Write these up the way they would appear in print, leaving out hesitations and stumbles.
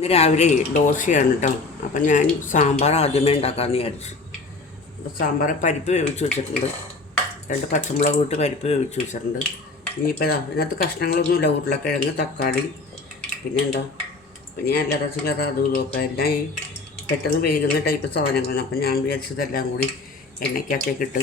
ഇന്ന് രാവിലെ ദോശയാണ് കേട്ടോ. അപ്പം ഞാൻ സാമ്പാർ ആദ്യമേ ഉണ്ടാക്കാമെന്ന് വിചാരിച്ചു. അപ്പോൾ സാമ്പാർ പരിപ്പ് വേവിച്ച് വെച്ചിട്ടുണ്ട്, 2 പച്ചമുളക് ഇട്ട് പരിപ്പ് വേവിച്ച് വെച്ചിട്ടുണ്ട്. ഇനിയിപ്പോൾ ഇതിനകത്ത് കഷ്ണങ്ങളൊന്നുമില്ല, ഉരുളക്കിഴങ്ങ്, തക്കാളി, പിന്നെ എന്താ, പിന്നെ അല്ലറ ചില്ലറ അതും ഇതൊക്കെ എല്ലാം ഈ പെട്ടെന്ന് വേകുന്ന ടൈപ്പ് സാധനങ്ങളാണ്. അപ്പം ഞാൻ വിചാരിച്ചതെല്ലാം കൂടി എണ്ണയ്ക്കകത്തേക്കിട്ട്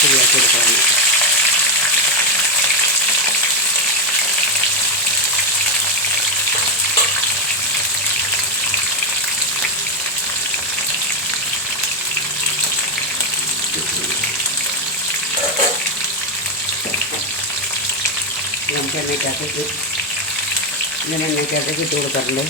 ശരിയാക്കി എടുക്കാമെന്ന്. നമുക്ക് എണ്ണയ്ക്കകത്തേക്ക് ഇങ്ങനെ എണ്ണയ്ക്കകത്തേക്ക് ഇട്ട് കൊടുക്കാറുണ്ട്.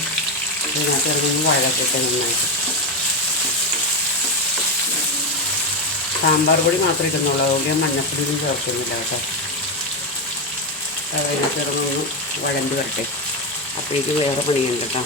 ഇതിനകത്ത് ഇറങ്ങുമ്പോൾ വഴക്കിട്ട് നന്നായിട്ട് സാമ്പാർ പൊടി മാത്രമേ ഇടുന്നുള്ളൂ, അതുകൊണ്ട് ഞാൻ മഞ്ഞപ്പൊടിയൊന്നും ചേർക്കുന്നില്ല കേട്ടോ. അതിനകത്ത് ഇറങ്ങുന്നു വഴണ്ട് വരട്ടെ, അപ്പോഴേക്ക് വേറെ പണിയുണ്ട് കേട്ടോ.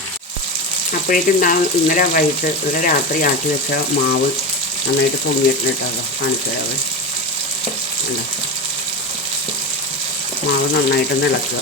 അപ്പോഴേക്കും ഇന്നലെ രാത്രി ആട്ടി വെച്ച മാവ് നന്നായിട്ട് പൊങ്ങിയിട്ടുണ്ട് കേട്ടോ. കാണിച്ചു തരാവേ. അല്ല, മാവ് നന്നായിട്ടൊന്ന് ഇളക്കുക.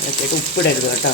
ഇളക്കിയിട്ട് ഉപ്പിടരുത് കേട്ടോ.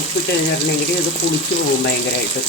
ഉപ്പിട്ട് കഴിഞ്ഞിട്ടുണ്ടെങ്കിൽ ഇത് പുളിച്ച് പോകും ഭയങ്കരമായിട്ട്.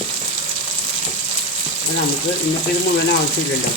അപ്പോൾ നമുക്ക് ഇന്നിപ്പോൾ ഇത് മുഴുവൻ ആവശ്യമില്ലല്ലോ.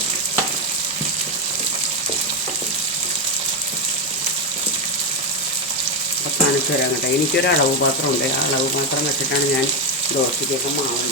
അപ്പോൾ കാണിച്ചു തരാം കേട്ടോ. എനിക്കൊരു അളവ് പാത്രമുണ്ട്, ആ അളവ് പാത്രം വെച്ചിട്ടാണ് ഞാൻ ദോശയ്ക്കൊക്കെ മാവ്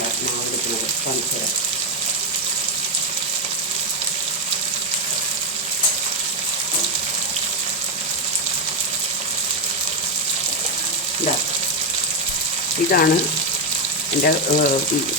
എടുക്കുന്നത്. കാണിച്ചു തരാം. ഇതാണ് എൻ്റെ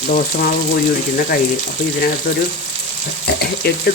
ദോശമാവ് കോരി ഒഴിക്കുന്ന കയ്യിൽ. അപ്പോൾ ഇതിനകത്തൊരു 8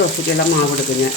ദോശയ്ക്കുള്ള മാവ് എടുക്കും ഞാൻ.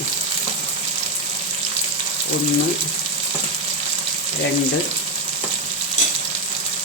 1 2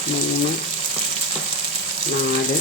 3 4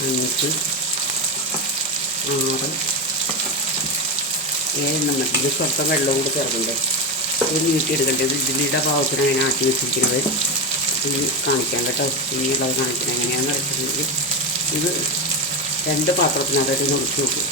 5 6 7 മതി. ഇത് സ്വന്തം വെള്ളം കൂടി ചേർക്കണ്ടേ, ഇത് നീട്ടിയെടുക്കണ്ടേ. ഇത് ഇഡ്ഡലിയുടെ പാവത്തിനാണ് ഞാൻ ആട്ടി വെച്ചിരിക്കുന്നത്. ഇനി കാണിക്കാം കേട്ടോ. ഇനിയുള്ളത് കാണിക്കണം എങ്ങനെയാണെന്ന് വെച്ചിട്ടുണ്ടെങ്കിൽ ഇത് 2 പാത്രത്തിനകത്തായിട്ട് നുറുക്കി വെക്കും.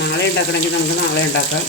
നാളെ ഉണ്ടാക്കണമെങ്കിൽ നമുക്ക് നാളെ ഉണ്ടാക്കാം,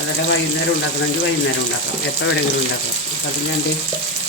അതല്ല വൈകുന്നേരം ഉണ്ടാക്കണമെങ്കിൽ വൈകുന്നേരം ഉണ്ടാക്കാം, എപ്പോൾ വേണമെങ്കിലും ഉണ്ടാക്കാം. അപ്പം അത് ഞാൻ എൻ്റെ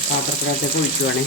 പാത്രത്തിനകത്തേക്ക് ഒഴിക്കുവാണേ.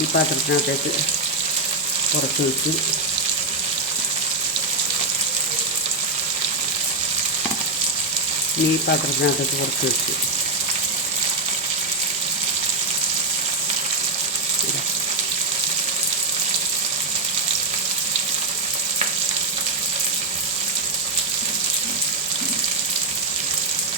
ഈ പാത്രത്തിനകത്തേക്ക് കുറച്ച് വെച്ച് ഈ പാത്രത്തിനകത്തേക്ക് കുറച്ച് വെച്ച്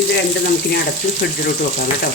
ഇത് 2 നമുക്കിനി അടച്ച് ഫ്രിഡ്ജിലോട്ട് വെക്കാം കേട്ടോ.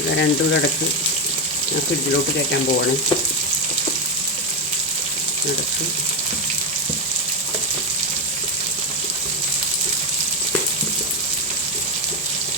ഇത് 2 അടച്ച് ഞാൻ ഫ്രിഡ്ജിലോട്ട് കയറ്റാൻ പോവാണ്. അടച്ച്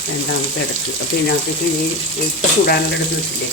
രണ്ടാമത്തെ അടച്ച്. അപ്പോൾ ഇതിനകത്തേക്ക് ഇനി ഇപ്പം ചുടാനുള്ള എടുത്ത് വെച്ചില്ലേ,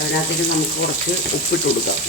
അതിനകത്തേക്ക് നമുക്ക് കുറച്ച് ഉപ്പിട്ട് കൊടുക്കാം.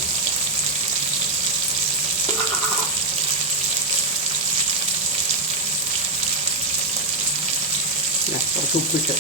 കുറച്ച് ഉപ്പിട്ട്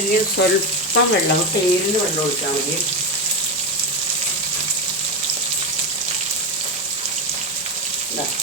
ഇനി സ്വല്പം വെള്ളം, തേരിന് വെള്ളം ഒഴിച്ചാൽ മതി.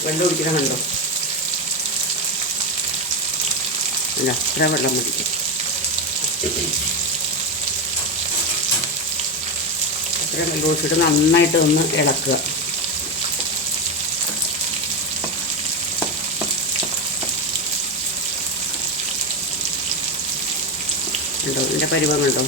വെള്ളം ഒഴിക്കണം കണ്ടോ, അല്ല അത്ര വെള്ളം മതി. അത്ര വെള്ളം ഒഴിച്ചിട്ട് നന്നായിട്ട് ഒന്ന് ഇളക്കുക. കണ്ടോ ഇതിൻ്റെ പരിവം കണ്ടോ.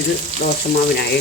ഇത് ദോശമാവിനായേ.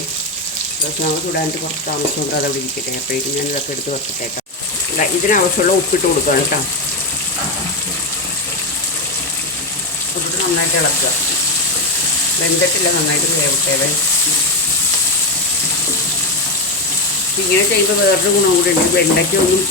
ദോശമാവ് ചൂടാനിട്ട് കുറച്ച് താമസമുണ്ട്, അതവിടെ ഇരിക്കട്ടെ. അപ്പോഴേക്കും ഞാൻ ഇതൊക്കെ എടുത്ത് വെച്ചിട്ടേക്കാം. അല്ല, ഇതിനാവശ്യമുള്ള ഉപ്പിട്ട് കൊടുക്കുകയാണ് കേട്ടോ. ഉപ്പിട്ട് നന്നായിട്ട് ഇളക്കുക. വെന്തിട്ടില്ല, നന്നായിട്ട് വേവട്ടെ. ഇങ്ങനെ ചെയ്യുമ്പോൾ വേറൊരു ഗുണം കൂടി ഉണ്ട്. വെണ്ടയ്ക്കൊന്നും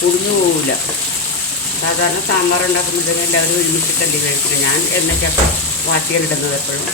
പൊടിഞ്ഞു പോകില്ല. സാധാരണ സാമ്പാർ ഉണ്ടാക്കുമ്പോഴത്തേക്കും എല്ലാവരും ഒരുമിച്ചിട്ടല്ലേ കഴിക്കുന്നത്. ഞാൻ എണ്ണയ്ക്കൊക്കെ വാട്ടിയിടുന്നത് എപ്പോഴും.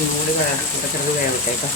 ഒന്നുകൂടി കിടക്കുന്നത് വേവട്ടേക്കാം.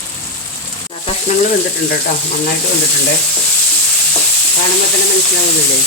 കഷ്ണങ്ങൾ വെന്തിട്ടുണ്ട് കേട്ടോ, നന്നായിട്ട് വെന്തിട്ടുണ്ട്. കാണുമ്പോൾ തന്നെ മനസ്സിലാവുന്നില്ലേ?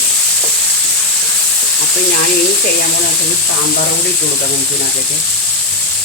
അപ്പോൾ ഞാൻ ഇനി ചെയ്യാൻ പോകുന്ന സാമ്പാർ കൂടി ഇട്ട് കൊടുക്കാം നമുക്കിതിനകത്തേക്ക്.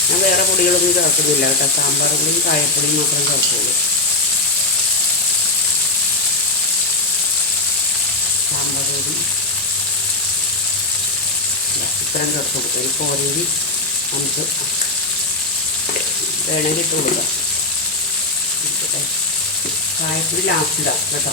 ഞാൻ വേറെ പൊടികളൊന്നും ചേർക്കുന്നില്ല കേട്ടോ, സാമ്പാർ പൊടിയും കായപ്പൊടിയും മാത്രം ചേർക്കുള്ളൂ. സാമ്പാർ പൊടി ഇത്രയും ചേർത്ത് കൊടുക്കാം. ഈ പോരെങ്കിൽ നമുക്ക് വേണമെങ്കിൽ ഇട്ട് കൊടുക്കാം. കായപ്പൊടി ലാസ്റ്റിടാം കേട്ടോ.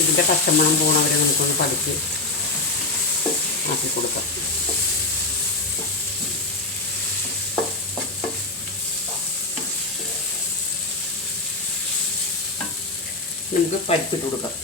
ഇതിൻ്റെ പച്ചമണം പോകണവരെ നമുക്കൊന്ന് പതുക്കി ആക്കി കൊടുക്കാം. നമുക്ക് പരിപ്പിട്ട് കൊടുക്കാം.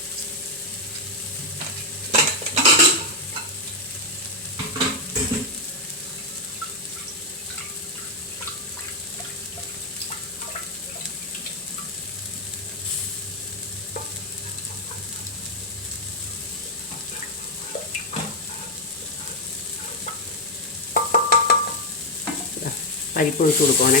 പരിപ്പ് ഒഴിച്ച് കൊടുക്കുവാണേ.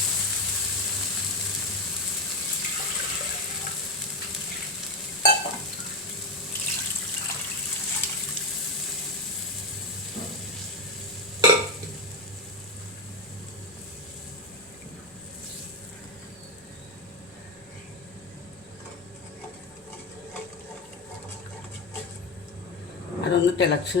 അതൊന്ന് തിളച്ച്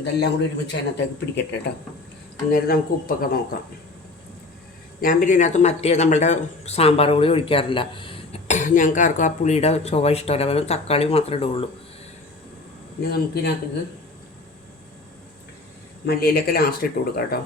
ഇതെല്ലാം കൂടി ഒരുമിച്ച് അതിനകത്തേക്ക് പിടിക്കട്ടെ കേട്ടോ. അന്നേരം നമുക്ക് ഉപ്പൊക്കെ നോക്കാം. ഞാൻ പിന്നെ ഇതിനകത്ത് മറ്റേ നമ്മളുടെ സാമ്പാർ പൊടി ഒഴിക്കാറില്ല. ഞങ്ങൾക്ക് ആർക്കും ആ പുളിയുടെ ചുവ ഇഷ്ടമല്ല. വെറും തക്കാളി മാത്രമേ ഇടുകയുള്ളൂ. ഇനി നമുക്കിതിനകത്തേക്ക് മല്ലിയിലൊക്കെ ലാസ്റ്റ് ഇട്ട് കൊടുക്കാം കേട്ടോ.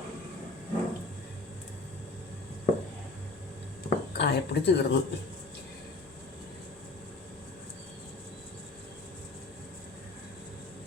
കായപ്പൊടി തീർന്നു.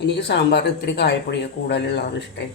എനിക്ക് സാമ്പാർ ഇത്തിരി കായപ്പൊടിയൊക്കെ കൂടുതലുള്ളതാണ് ഇഷ്ടം.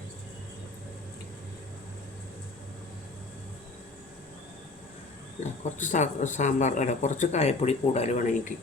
കുറച്ച് സാമ്പാർ അല്ല, കുറച്ച് കായപ്പൊടി കൂടുതൽ വേണം എനിക്ക്.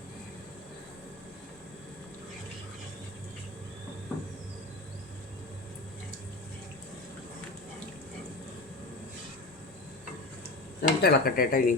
നമുക്ക് തിളക്കട്ടെ കേട്ടോ. ഇനി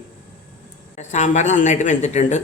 സാമ്പാർ നന്നായിട്ട് വെന്തിട്ടുണ്ട്.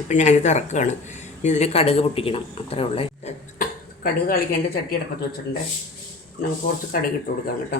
അപ്പം ഞാനിത് ഇറക്കുകയാണ്. ഇതിന് കടുക് പൊട്ടിക്കണം, അത്രേ ഉള്ളേ. കടുക് താളിക്കേണ്ട ചട്ടി അടപ്പത്ത് വെച്ചിട്ടുണ്ട്. നമുക്ക് കുറച്ച് കടുക് ഇട്ട് കൊടുക്കാം കേട്ടോ.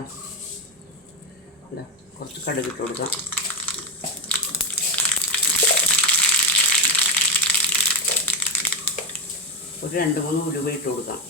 എന്താ, കുറച്ച് കടുക് ഇട്ട് കൊടുക്കാം. ഒരു 2-3 ഉലുവ ഇട്ട് കൊടുക്കാം.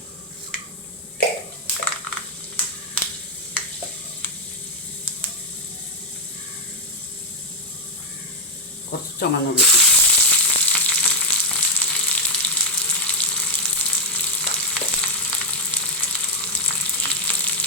കുറച്ച് ചുമന്നുള്ളി,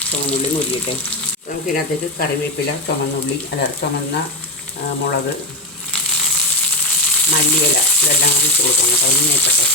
ചുമന്നുള്ളി മുരിയട്ടെ. നമുക്കിതിനകത്തേക്ക് കറിവേപ്പില, ചുമന്ന മുളക്, മല്ലിയില ഇതെല്ലാം കൂടി ഇട്ട് കൊടുക്കാം കേട്ടോ. ഒന്ന് നേക്കട്ടെ.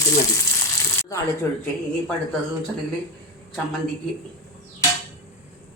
ഇത് മതി. താളിച്ചൊഴിച്ച് ഇനിയിപ്പോൾ അടുത്തതെന്ന് വെച്ചിട്ടുണ്ടെങ്കിൽ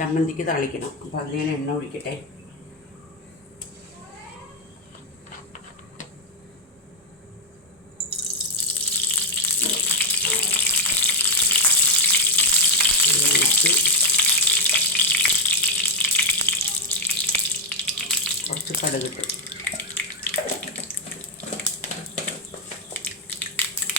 ചമ്മന്തിക്ക് താളിക്കണം. അപ്പോൾ അതിന് ഞാൻ എണ്ണ ഒഴിക്കട്ടെ. കുറച്ച് കടുകിട്ട്,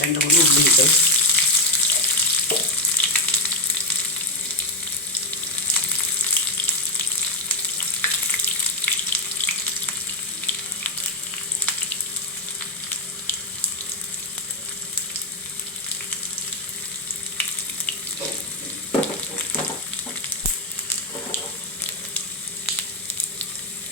രണ്ട് മൂന്ന് ഉള്ളിയിട്ട്,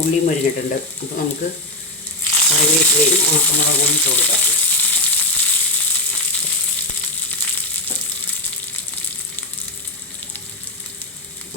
ഉള്ളിയും മരിഞ്ഞിട്ടുണ്ട്. അപ്പോൾ നമുക്ക് കറിവേപ്പിലയും ഉണക്കമുളകും ഇട്ട് കൊടുക്കാം.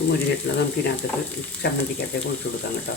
മുരിഞ്ഞിട്ടുള്ളത് നമുക്ക് ഇതിനകത്തേക്ക് ചമ്മന്തിക്കകത്തേക്ക് ഒഴിച്ചു കൊടുക്കാം കേട്ടോ.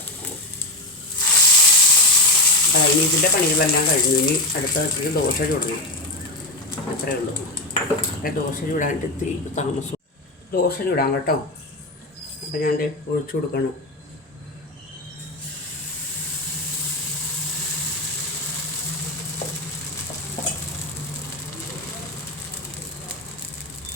അപ്പോൾ ഇനി ഇതിൻ്റെ പണികളെല്ലാം കഴിഞ്ഞു. ഇനി അടുത്ത ദോശ ചുടണം, അത്രയേ ഉള്ളൂ. ദോശ ചൂടാനായിട്ട് ഇത്തിരി താമസം. ദോശ ചൂടാം കേട്ടോ. അപ്പോൾ ഞാൻ ഒഴിച്ചു കൊടുക്കണം.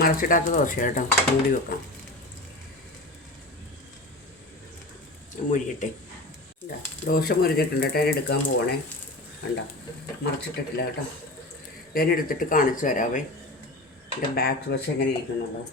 മറിച്ചിടാത്ത ദോശ കേട്ടോ, മൂടി വെക്കാം. മുരിയട്ടെ. ദോശ മുരിഞ്ഞിട്ടുണ്ട് കേട്ടോ. അതിനെടുക്കാൻ പോകണേ. കണ്ടോ, മറിച്ചിട്ടിട്ടില്ല കേട്ടോ. ഇതിനെടുത്തിട്ട് കാണിച്ചു തരാവേ എൻ്റെ ബാക്ക് വശം എങ്ങനെ ഇരിക്കുന്നുണ്ടോ.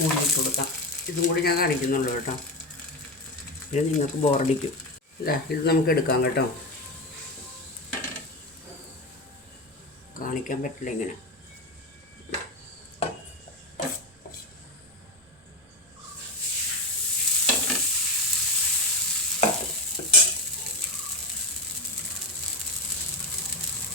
മൂടി കൊടുക്കാം. ഇതും കൂടി ഞാൻ കാണിക്കുന്നുള്ളൂ കേട്ടോ. ഇത് നിങ്ങൾക്ക് ബോറടിക്കും. ഇത് നമുക്ക് എടുക്കാം കേട്ടോ. കാണിക്കാൻ പറ്റില്ല ഇങ്ങനെ.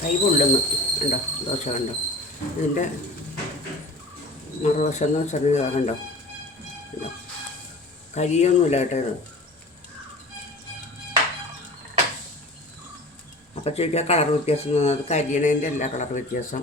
കൈ പൊള്ളുന്നു കണ്ടോ, ദോശ കണ്ടോ. ഇതിൻ്റെ മറുവശം എന്ന് വെച്ചാൽ കണ്ടോ, കണ്ടോ, കരിയൊന്നുമില്ല കേട്ടോ ഇത്. അപ്പോൾ ചോദിക്കുക കളർ വ്യത്യാസം തോന്നുന്നത് കരിയണതിൻ്റെ അല്ല കളർ വ്യത്യാസം.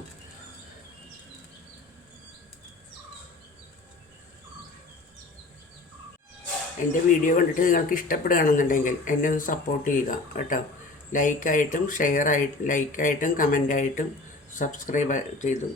എൻ്റെ വീഡിയോ കണ്ടിട്ട് നിങ്ങൾക്ക് ഇഷ്ടപ്പെടുകയാണെന്നുണ്ടെങ്കിൽ എന്നെ ഒന്ന് സപ്പോർട്ട് ചെയ്യുക കേട്ടോ. ലൈക്കായിട്ടും ലൈക്കായിട്ടും കമൻ്റായിട്ടും സബ്സ്ക്രൈബ് ചെയ്തു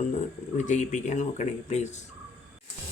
ഒന്ന് വിജയിപ്പിക്കാൻ നോക്കണേ പ്ലീസ്.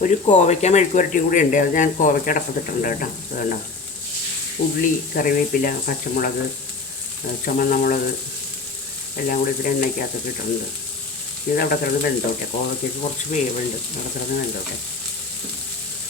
ഒരു കോവയ്ക്ക മെഴുക്ക് പുരട്ടി കൂടി ഉണ്ട്. അത് ഞാൻ കോവയ്ക്ക അടപ്പത്തിട്ടുണ്ട് കേട്ടോ. അത് കണ്ടോ, ഉള്ളി, കറിവേപ്പില, പച്ചമുളക്, ചുമന്ന മുളക് എല്ലാം കൂടി ഇതിൽ എണ്ണയ്ക്കകത്തൊക്കെ ഇട്ടിട്ടുണ്ട്. ഇത് അവിടെ കിടന്ന് വെന്തോട്ടെ. കോവയ്ക്കയ്ക്ക് കുറച്ച് വേവുണ്ട്, അവിടെ കിടന്ന് വെന്തോട്ടെ.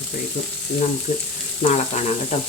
അപ്പോഴേക്കും നമുക്ക് നാളെ കാണാം കേട്ടോ.